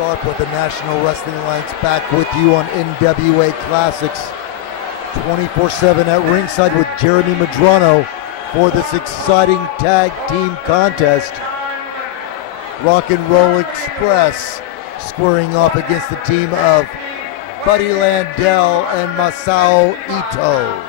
Tharp with the National Wrestling Alliance back with you on NWA Classics 24/7 at ringside with Jeremy Medrano for this exciting tag team contest. Rock and Roll Express squaring off against the team of Buddy Landel and Masao Ito.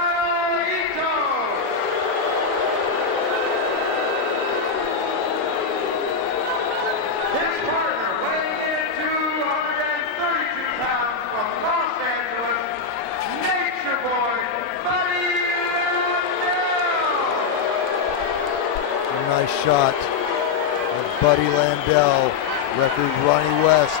Nice shot of Buddy Landel, referee Ronnie West.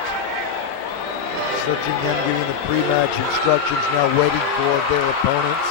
Searching him, giving the pre-match instructions, now waiting for their opponents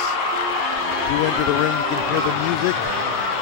to enter the ring. You can hear the music,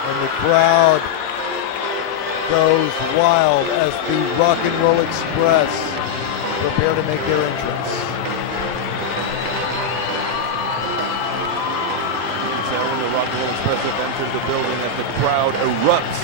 and the crowd goes wild as the Rock and Roll Express prepare to make their entrance. Rock and Roll Express have entered the building as the crowd erupts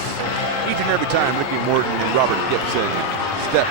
each and every time Ricky Morton and Robert Gibson step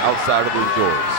outside of those doors.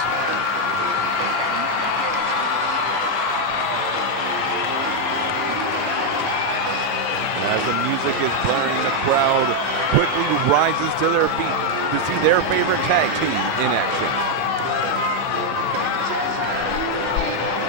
As the music is blaring, the crowd quickly rises to their feet to see their favorite tag team in action.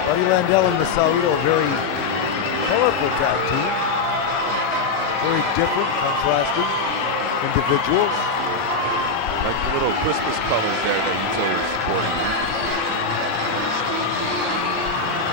Buddy Landel and Masao Ito are very colorful tag team. Very different, contrasting individuals. Like the little Christmas colors there that Ito is sporting.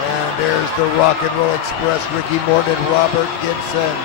And there's the Rock and Roll Express, Ricky Morton and Robert Gibson.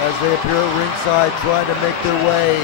As they appear at ringside trying to make their way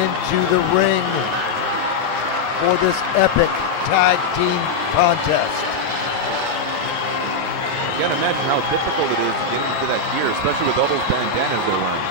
into the ring for this epic tag team contest. I can't imagine how difficult it is to get into that gear, especially with all those bandanas they're wearing.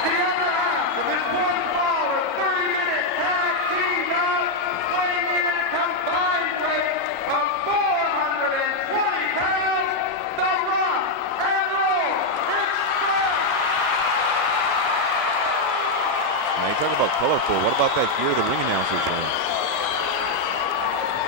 The other half of this 1-hour, 30-minute tag team bout, weighing in at a combined weight of 420 pounds, the Rock and Roll Express. Now you talk about colorful, what about that gear the ring announcers wearing?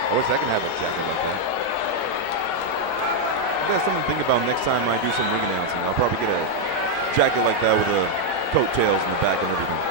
I wish I could have a jacket like that. That's something to think about next time I do some ring announcing. I'll probably get a jacket like that with the coattails in the back and everything.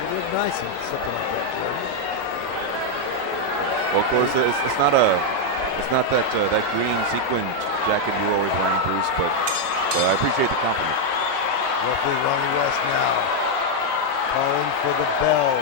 It would look nice in something like that, Jeremy. Well, of course, it's not that that green sequin jacket you're always wearing, Bruce. But I appreciate the compliment. Referee Ronnie West now calling for the bell.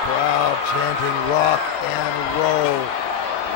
Crowd chanting rock and roll.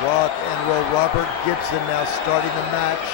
Rock and roll. Robert Gibson now starting the match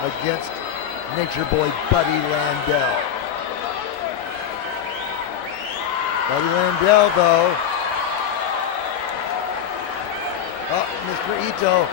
against Nature Boy Buddy Landel. Buddy Landel, though. Oh, Mr. Ito.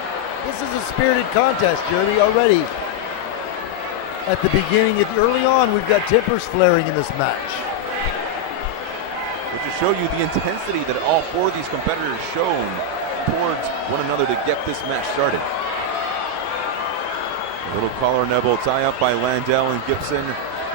This is a spirited contest, Jeremy, already. At the beginning, early on, we've got tempers flaring in this match. Which will show you the intensity that all four of these competitors shown towards one another to get this match started. A little collar and elbow tie up by Landel and Gibson.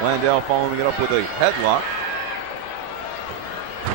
Landel following it up with a headlock.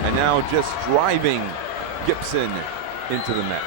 And now just driving Gibson into the mat.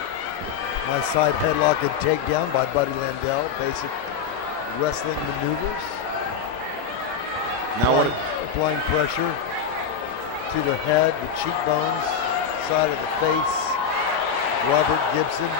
Nice side headlock and takedown by Buddy Landel. Basic wrestling maneuvers. Now applying pressure to the head, the cheekbones, side of the face. Robert Gibson.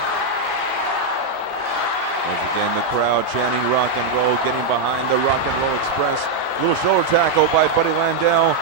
Once again, the crowd chanting rock and roll, getting behind the Rock and Roll Express. Little shoulder tackle by Buddy Landel.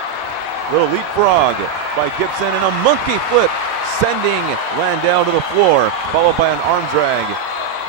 Little leapfrog by Gibson and a monkey flip, sending Landel to the floor, followed by an arm drag.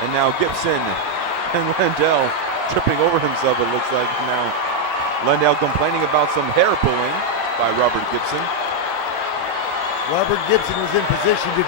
And now Gibson and Landel tripping over himself, it looks like. Now Landel complaining about some hair pulling by Robert Gibson. Robert Gibson was in position to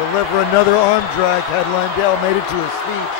deliver another arm drag had Landel made it to his feet.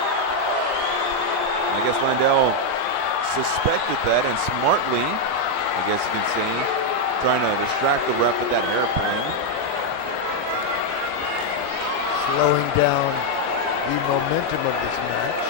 I guess Landel suspected that and smartly, I guess you can say, trying to distract the ref with that hair pulling. slowing down the momentum of this match.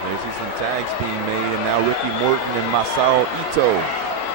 There you see some tags being made, and now Ricky Morton and Masao Ito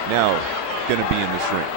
now going to be in this ring.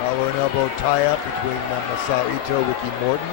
Collar and elbow tie-up between Masao Ito, Ricky Morton.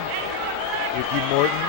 Ricky Morton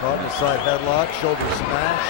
caught in a side headlock, shoulder smash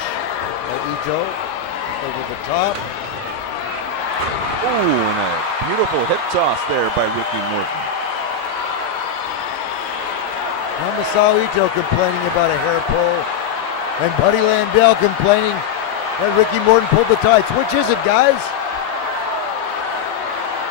by Ito over the top. Ooh, and a beautiful hip toss there by Ricky Morton. Now Masao Ito complaining about a hair pull, and Buddy Landel complaining that Ricky Morton pulled the tights. Which is it, guys?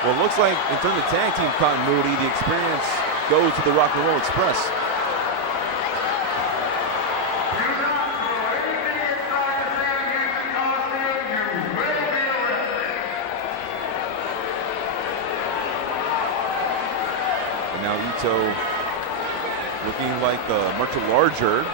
Well, it looks like in terms of tag team continuity, the experience goes to the Rock and Roll Express. And now Ito looking like the much larger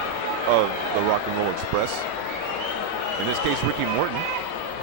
of the Rock and Roll Express. In this case, Ricky Morton.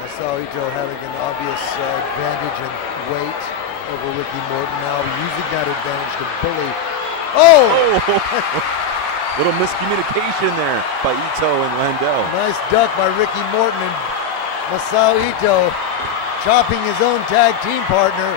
Masao Ito having an obvious advantage in weight over Ricky Morton, now using that advantage to bully. Oh! Little miscommunication there by Ito and Landel. Nice duck by Ricky Morton, and Masao Ito chopping his own tag team partner.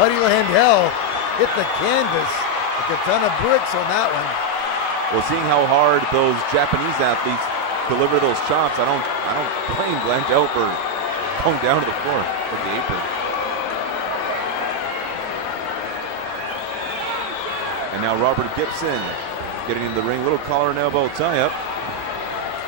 Buddy Landel hit the canvas like a ton of bricks on that one. Well, seeing how hard those Japanese athletes deliver those chops, I don't blame Landel for going down to the floor from the apron. And now Robert Gibson getting in the ring, little collar and elbow tie-up.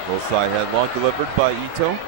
Little side headlock delivered by Ito.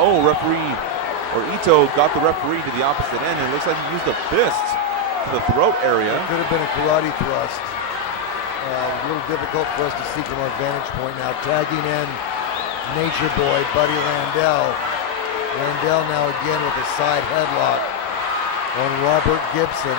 Oh, Ito got the referee to the opposite end, and it looks like he used a fist to the throat area. It could have been a karate thrust. A little difficult for us to see from our vantage point now. Tagging in Nature Boy, Buddy Landel. Landel now again with a side headlock on Robert Gibson.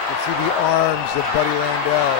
You can see the arms of Buddy Landel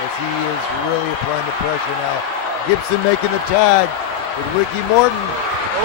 as he is really applying the pressure now. Gibson making the tag with Ricky Morton.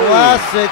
Classic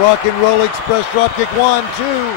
Rock and Roll Express dropkick. 1, 2.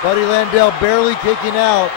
Buddy Landel barely kicking out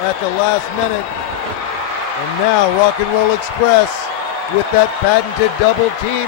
at the last minute. And now Rock and Roll Express with that patented double teamwork.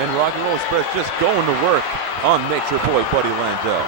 And Rock and Roll Express just going to work on Nature Boy Buddy Landel.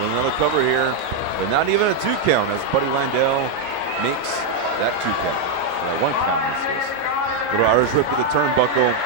With another cover here, but not even a 2 count as Buddy Landel makes that 2 count. That 1 count in this case. Little Irish whip to the turnbuckle.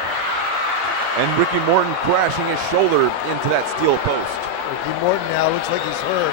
And Ricky Morton crashing his shoulder into that steel post. Ricky Morton now looks like he's hurt.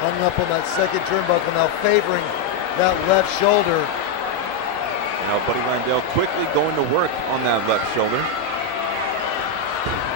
Hung up on that second turnbuckle, now favoring that left shoulder. And now Buddy Landel quickly going to work on that left shoulder.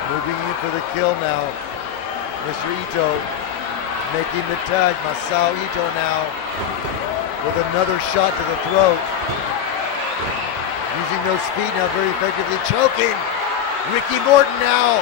Moving in for the kill now. Mr. Ito making the tag. Masao Ito now with another shot to the throat. Using those feet now very effectively, choking. Ricky Morton now.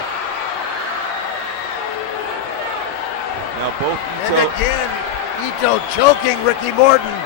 Now both Ito. And again, Ito choking Ricky Morton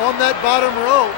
on that bottom rope.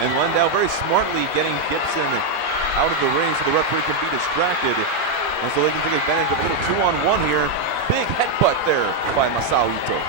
And Landel very smartly getting Gibson out of the ring so the referee can be distracted. And so they can take advantage of a little 2-on-1 here. Big headbutt there by Masao Ito.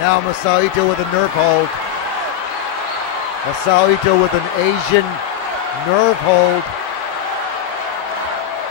Now Masao Ito with a nerve hold. Masao Ito with an Asian nerve hold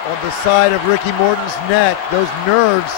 on the side of Ricky Morton's neck. Those nerves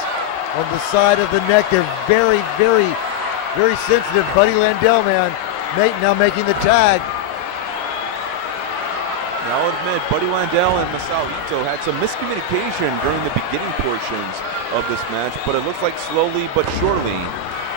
on the side of the neck, they're very, very, very sensitive. Buddy Landel, man, now making the tag. Now I'll admit, Buddy Landel and Masao Ito had some miscommunication during the beginning portions of this match, but it looks like slowly but surely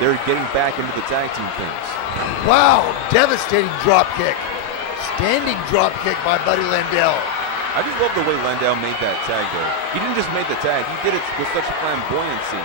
they're getting back into the tag team things. Wow, devastating drop kick. Standing drop kick by Buddy Landel. I just love the way Landel made that tag though. He didn't just make the tag, he did it with such flamboyancy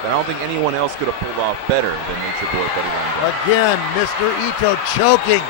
that I don't think anyone else could have pulled off better than Nature Boy Buddy Landel. Again, Mr. Ito choking.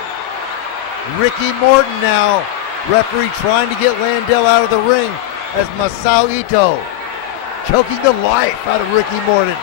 Ricky Morton now. Referee trying to get Landel out of the ring as Masao Ito choking the life out of Ricky Morton.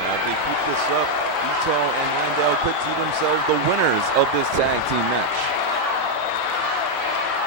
Now, if they keep this up, Ito and Landau could see themselves the winners of this tag team match.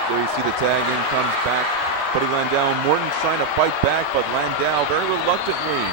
There you see the tag, in comes back Buddy Landau. Morton's trying to fight back, but Landau very reluctantly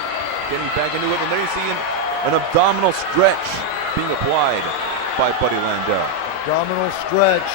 getting back into it. And there you see an abdominal stretch being applied by Buddy Landau. Abdominal stretch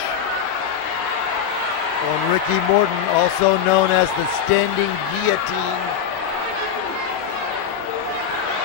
on Ricky Morton, also known as the standing guillotine.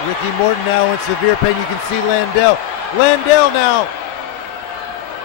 Ricky Morton now in severe pain. You can see Landau.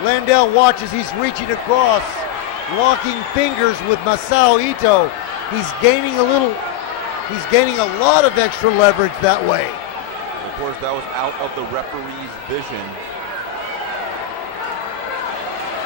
Landau watches, he's reaching across, locking fingers with Masao Ito. He's gaining a lot of extra leverage that way. Of course, that was out of the referee's vision.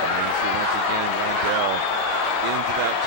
And you see once again Landau into that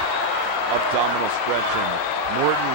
abdominal stretch, and Morton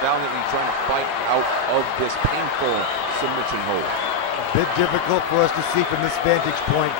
valiantly trying to fight out of this painful submission hold. A bit difficult for us to see from this vantage point.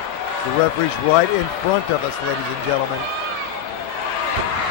The referee's right in front of us, ladies and gentlemen.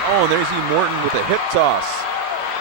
Oh, and there you see Morton with a hip toss,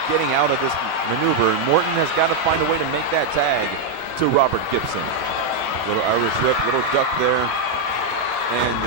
getting out of this maneuver. Morton has got to find a way to make that tag to Robert Gibson. Little Irish whip, little duck there, and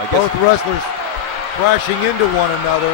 I guess both wrestlers crashing into one another.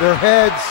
Their heads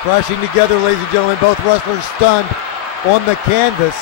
crashing together, ladies and gentlemen. Both wrestlers stunned on the canvas.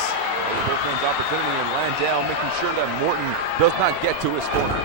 Both men's opportunity, and Landau making sure that Morton does not get to his corner.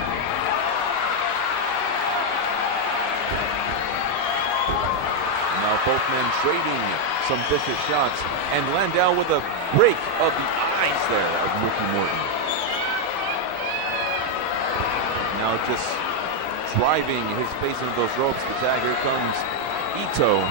Now both men trading some vicious shots, and Landau with a break of the eyes there of Ricky Morton. Now just driving his face into those ropes. The tag, here comes Ito.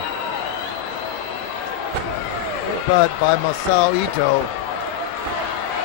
But by Masao Ito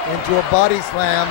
into a body slam.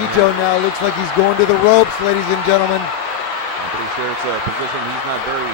Ito now looks like he's going to the ropes, ladies and gentlemen. I'm pretty sure it's a position he's not very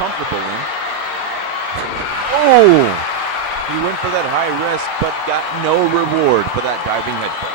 comfortable in. Oh! He went for that high risk, but got no reward for that diving headbutt.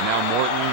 And now Morton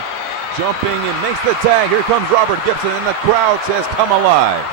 jumping and makes the tag. Here comes Robert Gibson, and the crowd says, "Come alive."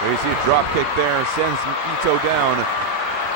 There you see a drop kick there, sends Ito down.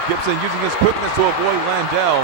Gibson using his quickness to avoid Landau.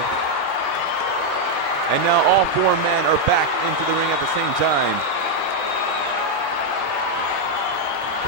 And now all four men are back into the ring at the same time.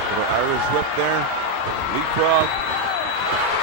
Little Irish whip there, leapfrog.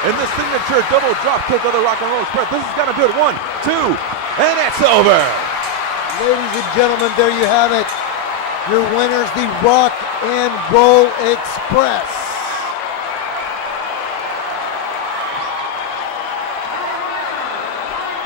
And the signature double drop kick of the Rock and Roll Express. This is gonna do it. 1, 2, and it's over. Ladies and gentlemen, there you have it. Your winners, the Rock and Roll Express.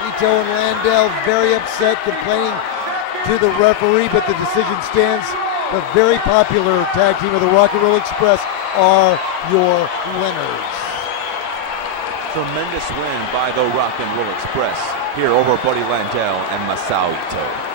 Ito and Landau very upset, complaining to the referee, but the decision stands. The very popular tag team of the Rock and Roll Express are your winners. Tremendous win by the Rock and Roll Express here over Buddy Landau and Masao Ito.